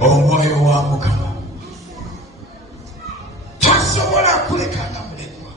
omwoyo wa Mukama tasobola kuleka nga mulekwa,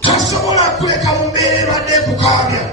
tasobola kuleka mu mbeera ebadde ekukaabya.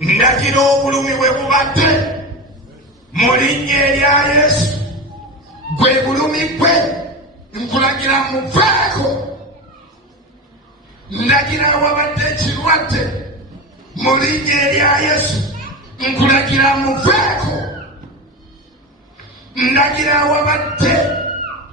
Ndagira obulumi bwe bubadde mu linnya erya Yesu, gwe bulumi gwe nkulagira muveeko. Ndagira wabadde ekirwadde mu linnya erya Yesu, nkulagira muveeko. Ndagira wabadde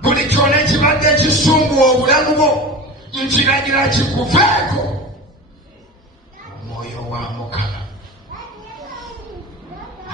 buli kyona ekibadde ekisumbuwa obulamu bwo, nkiragira kikuveeko. Omwoyo wa Mukama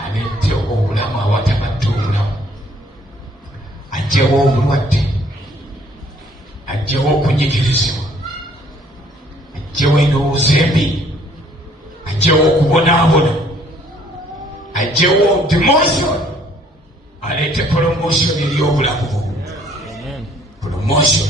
aleete obulamu awatabadde obulamu, aggyewo obulwadde, aggyewo okunyigirizibwa, aggyewo endowooza embi, aggyewo okubonaabona, aggyewo demotion, aleete promotion eri obulamu bwo, promotion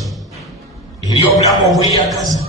eri obulamu obweyagaza.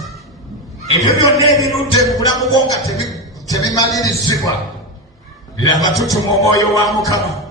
Ebyo byonna ebinudde mu bulamu bwo nga tebimalirizibwa, laba tutuma omwoyo wa Mukama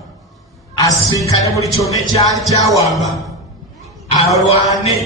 asinkane buli kyonna ekyali kyawamba, alwane,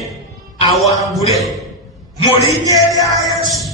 awangule mu linnya erya Yesu.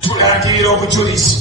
Tulangirira obujulizi,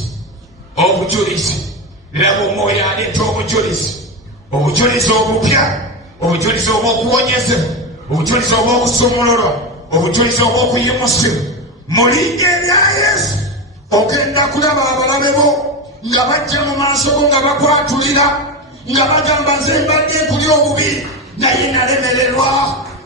obujulizi. Laba omwoyo aleeta obujulizi, obujulizi obupya, obujulizi obw'okuwonyezebwa, obujulizi obw'okusumululwa, obujulizi obw'okuyimusibwa mu linnya erya Yesu. Ogenda kulaba abalabe bo nga bajja mu maaso go nga bakwatulira, nga bagamba nze mbadde kuli obubi naye nalemererwa.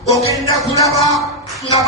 Ogenda kulaba nga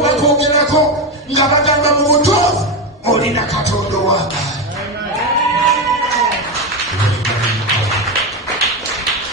bakwogerako nga bagamba mu butuufu olina Katonda ow'amaanyi.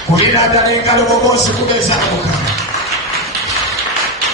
Kulira ddala engalo bw'oba kugeza Mukama.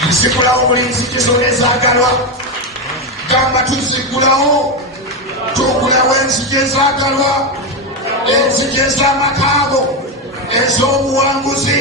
Nzigulawo buli nzikizo ezaagalwa. Gamba tuzigulawo, tugulawo enzigi ezaagalwa, enzigi ez'amakaabo, ez'obuwanguzi,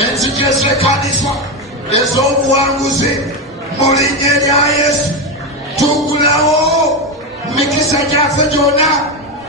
enzigi ez'ekkanisa, ez'obuwanguzi mu linnya erya Yesu. Tugulawo mikisa gyaffe gyonna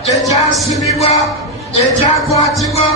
egyasimibwa, egyakwatibwa